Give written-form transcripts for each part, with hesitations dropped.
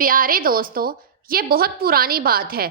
پیارے دوستو، یہ بہت پرانی بات ہے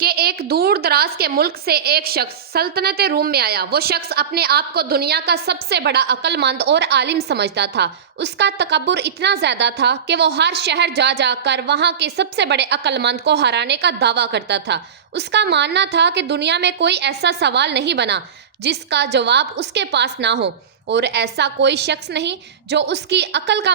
کہ ایک دور دراز کے ملک سے ایک شخص سلطنت روم میں آیا۔ وہ شخص اپنے آپ کو دنیا کا سب سے بڑا عقل مند اور عالم سمجھتا تھا۔ اس کا تکبر اتنا زیادہ تھا کہ وہ ہر شہر جا جا کر وہاں کے سب سے بڑے عقل مند کو ہرانے کا دعویٰ کرتا تھا۔ اس کا ماننا تھا کہ دنیا میں کوئی ایسا سوال نہیں بنا جس کا جواب اس کے پاس نہ ہو، اور ایسا کوئی شخص نہیں جو اس کی عقل کا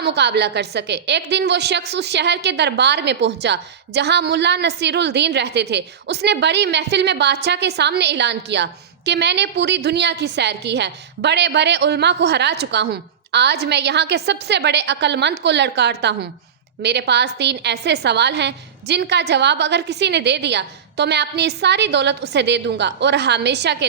مقابلہ کر سکے۔ ایک دن وہ شخص اس شہر کے دربار میں پہنچا جہاں ملا نصیر الدین رہتے تھے۔ اس نے بڑی محفل میں بادشاہ کے سامنے اعلان کیا کہ میں نے پوری دنیا کی سیر کی ہے، بڑے بڑے علماء کو ہرا چکا ہوں، آج میں یہاں کے سب سے بڑے عقل مند کو لڑکارتا ہوں۔ میرے پاس 3 ایسے سوال ہیں جن کا جواب اگر کسی نے دے دیا تو میں اپنی ساری دولت اسے دے دوں گا اور ہمیشہ کے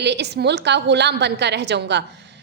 لیے اس ملک کا غلام بن کر رہ جاؤں گا۔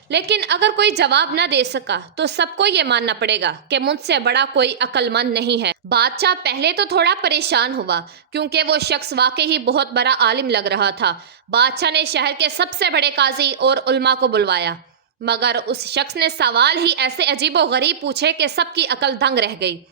لیکن اگر کوئی جواب نہ دے سکا تو سب کو یہ ماننا پڑے گا کہ مجھ سے بڑا کوئی عقل مند نہیں ہے۔ بادشاہ پہلے تو تھوڑا پریشان ہوا کیونکہ وہ شخص واقعی بہت بڑا عالم لگ رہا تھا۔ بادشاہ نے شہر کے سب سے بڑے قاضی اور علماء کو بلوایا، مگر اس شخص نے سوال ہی ایسے عجیب و غریب پوچھے کہ سب کی عقل دنگ رہ گئی۔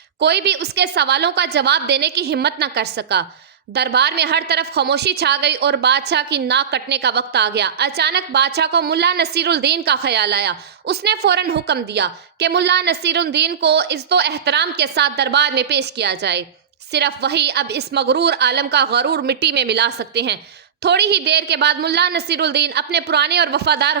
کوئی بھی اس کے سوالوں کا جواب دینے کی ہمت نہ کر سکا۔ دربار میں ہر طرف خاموشی چھا گئی اور بادشاہ کی ناک کٹنے کا وقت آ گیا۔ اچانک بادشاہ کو ملا نصیر الدین کا خیال آیا۔ اس نے فوراً حکم دیا کہ ملا نصیر الدین کو عزت و احترام کے ساتھ دربار میں پیش کیا جائے۔ صرف وہی اب اس مغرور عالم کا غرور مٹی میں ملا سکتے ہیں۔ تھوڑی ہی دیر کے بعد ملا نصیر الدین اپنے پرانے اور وفادار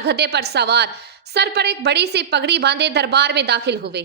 گدھے پر سوار، سر پر ایک بڑی سی پگڑی باندھے دربار میں داخل ہوئے۔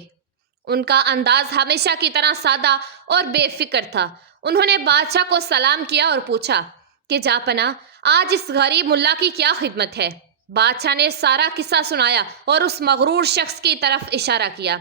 ان کا انداز ہمیشہ کی طرح سادہ اور بے فکر تھا۔ انہوں نے بادشاہ کو سلام کیا اور پوچھا کہ جاپنا، آج اس غریب ملا کی کیا خدمت ہے؟ بادشاہ نے سارا قصہ سنایا اور اس مغرور شخص کی طرف اشارہ کیا۔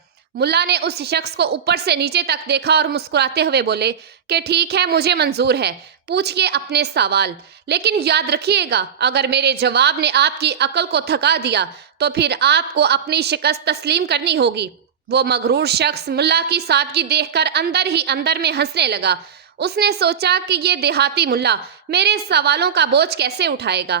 ملا نے اس شخص کو اوپر سے نیچے تک دیکھا اور مسکراتے ہوئے بولے کہ ٹھیک ہے، مجھے منظور ہے، پوچھئے اپنے سوال، لیکن یاد رکھیے گا اگر میرے جواب نے آپ کی عقل کو تھکا دیا تو پھر آپ کو اپنی شکست تسلیم کرنی ہوگی۔ وہ مغرور شخص ملا کی سادگی دیکھ کر اندر ہی اندر میں ہنسنے لگا۔ اس نے سوچا کہ یہ دیہاتی ملا میرے سوالوں کا بوجھ کیسے اٹھائے گا۔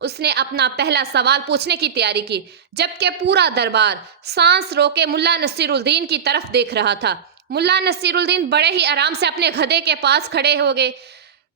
اس نے اپنا پہلا سوال پوچھنے کی تیاری کی، جبکہ پورا دربار سانس روکے ملا نصیر الدین کی طرف دیکھ رہا تھا۔ ملا نصیر الدین بڑے ہی آرام سے اپنے گدھے کے پاس کھڑے ہو گئے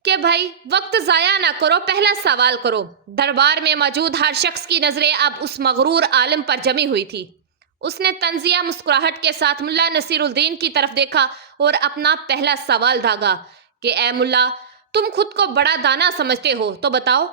کہ بھائی وقت ضائع نہ کرو، پہلا سوال کرو۔ دربار میں موجود ہر شخص کی نظریں اب اس مغرور عالم پر جمی ہوئی تھی۔ اس نے طنزیہ مسکراہٹ کے ساتھ ملا نصیر الدین کی طرف دیکھا اور اپنا پہلا سوال داغا کہ اے ملا، تم خود کو بڑا دانا سمجھتے ہو تو بتاؤ،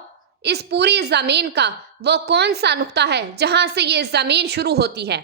اس پوری زمین کا وہ کون سا نقطہ ہے جہاں سے یہ زمین شروع ہوتی ہے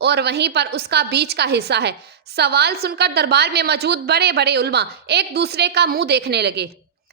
اور وہیں پر اس کا بیچ کا حصہ ہے؟ سوال سن کر دربار میں موجود بڑے بڑے علماء ایک دوسرے کا منہ دیکھنے لگے۔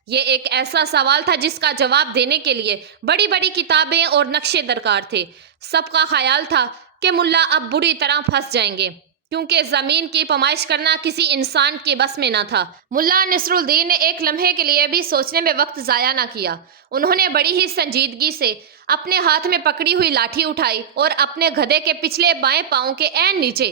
یہ ایک ایسا سوال تھا جس کا جواب دینے کے لیے بڑی بڑی کتابیں اور نقشے درکار تھے۔ سب کا خیال تھا کہ ملا اب بری طرح پھنس جائیں گے کیونکہ زمین کی پیمائش کرنا کسی انسان کے بس میں نہ تھا۔ ملا نصیر الدین نے ایک لمحے کے لیے بھی سوچنے میں وقت ضائع نہ کیا۔ انہوں نے بڑی ہی سنجیدگی سے اپنے ہاتھ میں پکڑی ہوئی لاٹھی اٹھائی اور اپنے گدھے کے پچھلے بائیں پاؤں کے عین نیچے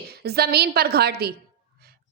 زمین پر گاڑ دی۔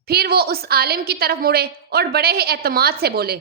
پھر وہ اس عالم کی طرف مڑے اور بڑے ہی اعتماد سے بولے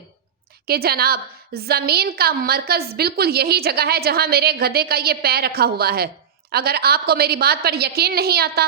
کہ جناب، زمین کا مرکز بالکل یہی جگہ ہے جہاں میرے گدھے کا یہ پیر رکھا ہوا ہے۔ اگر آپ کو میری بات پر یقین نہیں آتا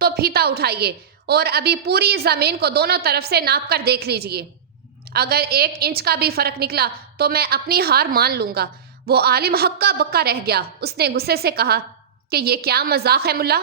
تو پھیتا اٹھائیے اور ابھی پوری زمین کو دونوں طرف سے ناپ کر دیکھ لیجئے۔ اگر 1 انچ کا بھی فرق نکلا تو میں اپنی ہار مان لوں گا۔ وہ عالم ہکا بکا رہ گیا۔ اس نے غصے سے کہا کہ یہ کیا مذاق ہے ملا؟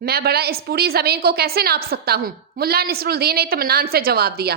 میں بڑا اس پوری زمین کو کیسے ناپ سکتا ہوں؟ ملا نصیر الدین نے اطمینان سے جواب دیا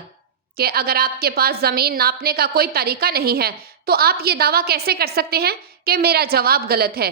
کہ اگر آپ کے پاس زمین ناپنے کا کوئی طریقہ نہیں ہے تو آپ یہ دعویٰ کیسے کر سکتے ہیں کہ میرا جواب غلط ہے؟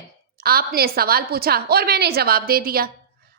آپ نے سوال پوچھا اور میں نے جواب دے دیا،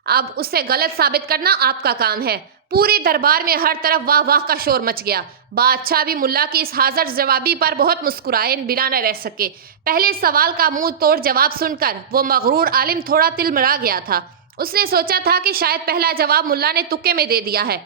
اب اسے غلط ثابت کرنا آپ کا کام ہے۔ پورے دربار میں ہر طرف واہ واہ کا شور مچ گیا۔ بادشاہ بھی ملا کی اس حاضر جوابی پر بہت مسکرائے بنا نہ رہ سکے۔ پہلے سوال کا منہ توڑ جواب سن کر وہ مغرور عالم تھوڑا تلمرا گیا تھا۔ اس نے سوچا تھا کہ شاید پہلا جواب ملا نے تکے میں دے دیا ہے،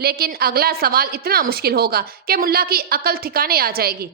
لیکن اگلا سوال اتنا مشکل ہوگا کہ ملا کی عقل ٹھکانے آ جائے گی۔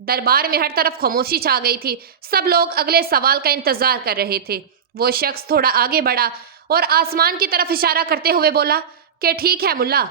دربار میں ہر طرف خاموشی چھا گئی تھی۔ سب لوگ اگلے سوال کا انتظار کر رہے تھے۔ وہ شخص تھوڑا آگے بڑھا اور آسمان کی طرف اشارہ کرتے ہوئے بولا کہ ٹھیک ہے ملا،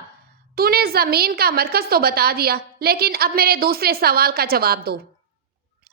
تو نے زمین کا مرکز تو بتا دیا، لیکن اب میرے دوسرے سوال کا جواب دو۔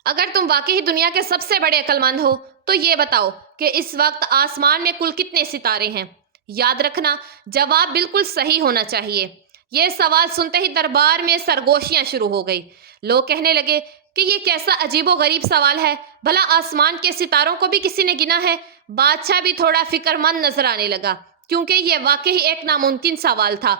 اگر تم واقعی دنیا کے سب سے بڑے عقل مند ہو تو یہ بتاؤ کہ اس وقت آسمان میں کل کتنے ستارے ہیں؟ یاد رکھنا، جواب بالکل صحیح ہونا چاہیے۔ یہ سوال سنتے ہی دربار میں سرگوشیاں شروع ہو گئی۔ لوگ کہنے لگے کہ یہ کیسا عجیب و غریب سوال ہے، بھلا آسمان کے ستاروں کو بھی کسی نے گنا ہے؟ بادشاہ بھی تھوڑا فکر مند نظر آنے لگا، کیونکہ یہ واقعی ایک ناممکن سوال تھا۔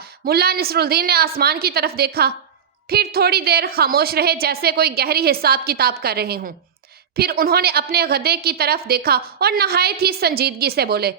ملا نصر الدین نے آسمان کی طرف دیکھا، پھر تھوڑی دیر خاموش رہے جیسے کوئی گہری حساب کتاب کر رہے ہوں۔ پھر انہوں نے اپنے گدھے کی طرف دیکھا اور نہایت ہی سنجیدگی سے بولے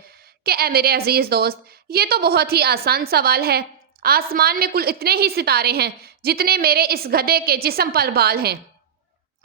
کہ اے میرے عزیز دوست، یہ تو بہت ہی آسان سوال ہے۔ آسمان میں کل اتنے ہی ستارے ہیں جتنے میرے اس گدھے کے جسم پر بال ہیں،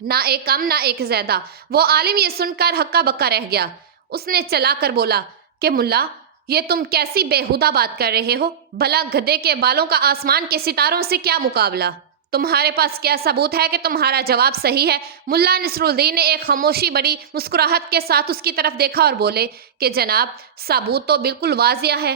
نہ ایک کم نہ ایک زیادہ۔ وہ عالم یہ سن کر ہکا بکا رہ گیا۔ اس نے چلا کر بولا کہ ملا، یہ تم کیسی بےہودہ بات کر رہے ہو؟ بھلا گدھے کے بالوں کا آسمان کے ستاروں سے کیا مقابلہ؟ تمہارے پاس کیا ثبوت ہے کہ تمہارا جواب صحیح ہے؟ ملا نصر الدین نے ایک خاموشی بڑی مسکراہٹ کے ساتھ اس کی طرف دیکھا اور بولے کہ جناب، ثبوت تو بالکل واضح ہے۔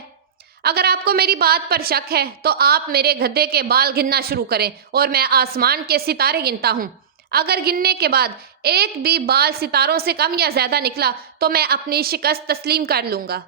اگر آپ کو میری بات پر شک ہے تو آپ میرے گدھے کے بال گننا شروع کریں اور میں آسمان کے ستارے گنتا ہوں۔ اگر گننے کے بعد ایک بھی بال ستاروں سے کم یا زیادہ نکلا تو میں اپنی شکست تسلیم کر لوں گا۔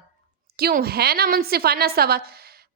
کیوں ہے نا منصفانہ سوال؟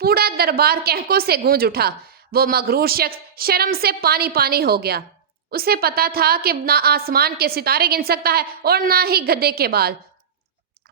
پورا دربار کہکوں سے گونج اٹھا۔ وہ مغرور شخص شرم سے پانی پانی ہو گیا۔ اسے پتا تھا کہ نہ آسمان کے ستارے گن سکتا ہے اور نہ ہی گدھے کے بال۔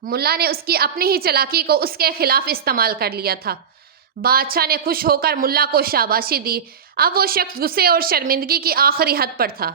ملا نے اس کی اپنی ہی چالاکی کو اس کے خلاف استعمال کر لیا تھا۔ بادشاہ نے خوش ہو کر ملا کو شاباشی دی۔ اب وہ شخص غصے اور شرمندگی کی آخری حد پر تھا۔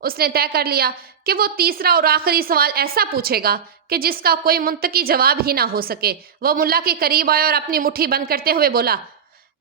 اس نے طے کر لیا کہ وہ تیسرا اور آخری سوال ایسا پوچھے گا کہ جس کا کوئی منطقی جواب ہی نہ ہو سکے۔ وہ ملا کے قریب آیا اور اپنی مٹھی بند کرتے ہوئے بولا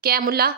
کہ اے ملا،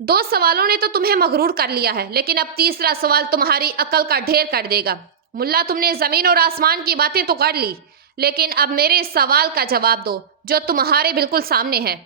2 سوالوں نے تو تمہیں مغرور کر لیا ہے، لیکن اب تیسرا سوال تمہاری عقل کا ڈھیر کر دے گا۔ ملا، تم نے زمین اور آسمان کی باتیں تو کر لی، لیکن اب میرے سوال کا جواب دو جو تمہارے بالکل سامنے ہے۔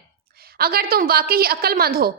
اگر تم واقعی عقل مند ہو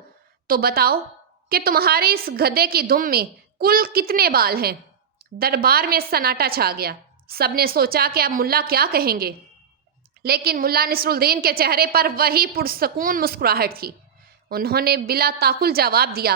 تو بتاؤ کہ تمہارے اس گدھے کی دم میں کل کتنے بال ہیں؟ دربار میں سناٹا چھا گیا۔ سب نے سوچا کہ اب ملا کیا کہیں گے، لیکن ملا نصر الدین کے چہرے پر وہی پرسکون مسکراہٹ تھی۔ انہوں نے بلا تاخل جواب دیا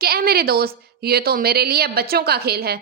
کہ اے میرے دوست، یہ تو میرے لیے بچوں کا کھیل ہے۔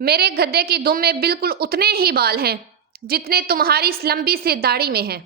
میرے گدھے کی دم میں بالکل اتنے ہی بال ہیں جتنے تمہاری اس لمبی سی داڑھی میں ہیں،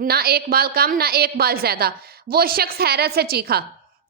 نہ ایک بال کم نہ ایک بال زیادہ۔ وہ شخص حیرت سے چیخا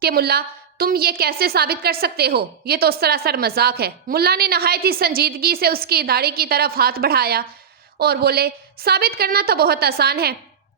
کہ ملا، تم یہ کیسے ثابت کر سکتے ہو؟ یہ تو سراسر مذاق ہے۔ ملا نے نہایت ہی سنجیدگی سے اس کی داڑھی کی طرف ہاتھ بڑھایا اور بولے ثابت کرنا تو بہت آسان ہے۔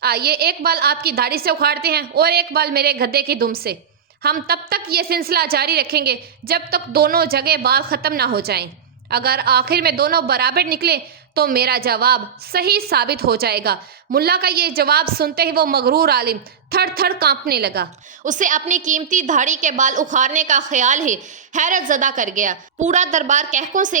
آئیے، ایک بال آپ کی داڑھی سے اکھاڑتے ہیں اور ایک بال میرے گدھے کی دم سے۔ ہم تب تک یہ سلسلہ جاری رکھیں گے جب تک دونوں جگہ بال ختم نہ ہو جائیں۔ اگر آخر میں دونوں برابر نکلے تو میرا جواب صحیح ثابت ہو جائے گا۔ ملا کا یہ جواب سنتے ہی وہ مغرور عالم تھر تھر کانپنے لگا۔ اسے اپنی قیمتی داڑھی کے بال اکھاڑنے کا خیال ہی حیرت زدہ کر گیا۔ پورا دربار کہکوں سے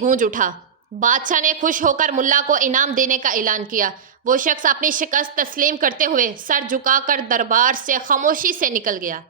گونج اٹھا۔ بادشاہ نے خوش ہو کر ملا کو انعام دینے کا اعلان کیا۔ وہ شخص اپنی شکست تسلیم کرتے ہوئے سر جھکا کر دربار سے خاموشی سے نکل گیا۔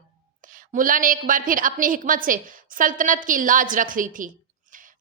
ملا نے ایک بار پھر اپنی حکمت سے سلطنت کی لاج رکھ لی تھی۔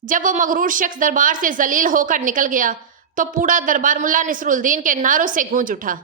جب وہ مغرور شخص دربار سے ذلیل ہو کر نکل گیا تو پورا دربار ملا نصر الدین کے نعروں سے گونج اٹھا۔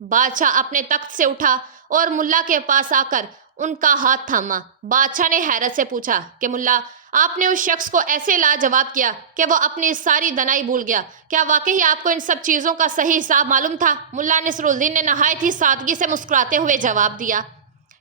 بادشاہ اپنے تخت سے اٹھا اور ملا کے پاس آ کر ان کا ہاتھ تھاما۔ بادشاہ نے حیرت سے پوچھا کہ ملا، آپ نے اس شخص کو ایسے لاجواب کیا کہ وہ اپنی ساری دنائی بھول گیا۔ کیا واقعی آپ کو ان سب چیزوں کا صحیح حساب معلوم تھا؟ ملا نصر الدین نے نہایت ہی سادگی سے مسکراتے ہوئے جواب دیا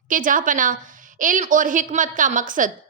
کہ جہاں پناہ، علم اور حکمت کا مقصد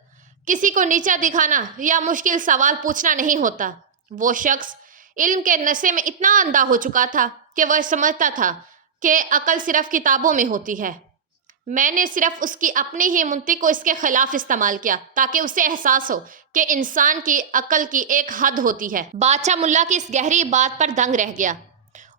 کسی کو نیچا دکھانا یا مشکل سوال پوچھنا نہیں ہوتا۔ وہ شخص علم کے نشے میں اتنا اندھا ہو چکا تھا کہ وہ سمجھتا تھا کہ عقل صرف کتابوں میں ہوتی ہے۔ میں نے صرف اس کی اپنی ہی منطق کو اس کے خلاف استعمال کیا تاکہ اسے احساس ہو کہ انسان کی عقل کی ایک حد ہوتی ہے۔ بادشاہ ملا کی اس گہری بات پر دنگ رہ گیا۔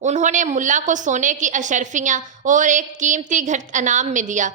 انہوں نے ملا کو سونے کی اشرفیاں اور ایک قیمتی گھر انعام میں دیا۔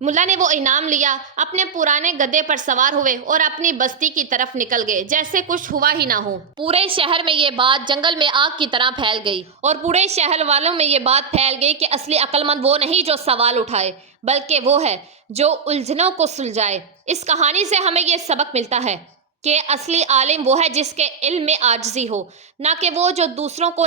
ملا نے وہ انعام لیا، اپنے پرانے گدھے پر سوار ہوئے اور اپنی بستی کی طرف نکل گئے جیسے کچھ ہوا ہی نہ ہو۔ پورے شہر میں یہ بات جنگل میں آگ کی طرح پھیل گئی اور پورے شہر والوں میں یہ بات پھیل گئی کہ اصلی عقل مند وہ نہیں جو سوال اٹھائے، بلکہ وہ ہے جو الجھنوں کو سلجھائے۔ اس کہانی سے ہمیں یہ سبق ملتا ہے کہ اصلی عالم وہ ہے جس کے علم میں عاجزی ہو، نہ کہ وہ جو دوسروں کو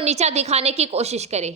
نیچا دکھانے کی کوشش کرے۔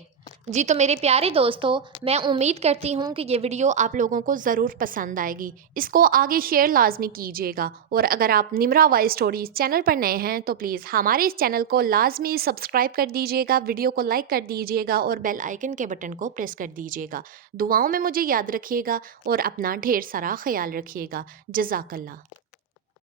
جی تو میرے پیارے دوستو، میں امید کرتی ہوں کہ یہ ویڈیو آپ لوگوں کو ضرور پسند آئے گی۔ اس کو آگے شیئر لازمی کیجیے گا، اور اگر آپ نمرا وائس اسٹوریز چینل پر نئے ہیں تو پلیز ہمارے اس چینل کو لازمی سبسکرائب کر دیجیے گا، ویڈیو کو لائک کر دیجیے گا اور بیل آئیکن کے بٹن کو پریس کر دیجیے گا۔ دعاؤں میں مجھے یاد رکھیے گا اور اپنا ڈھیر سارا خیال رکھیے گا۔ جزاک اللہ۔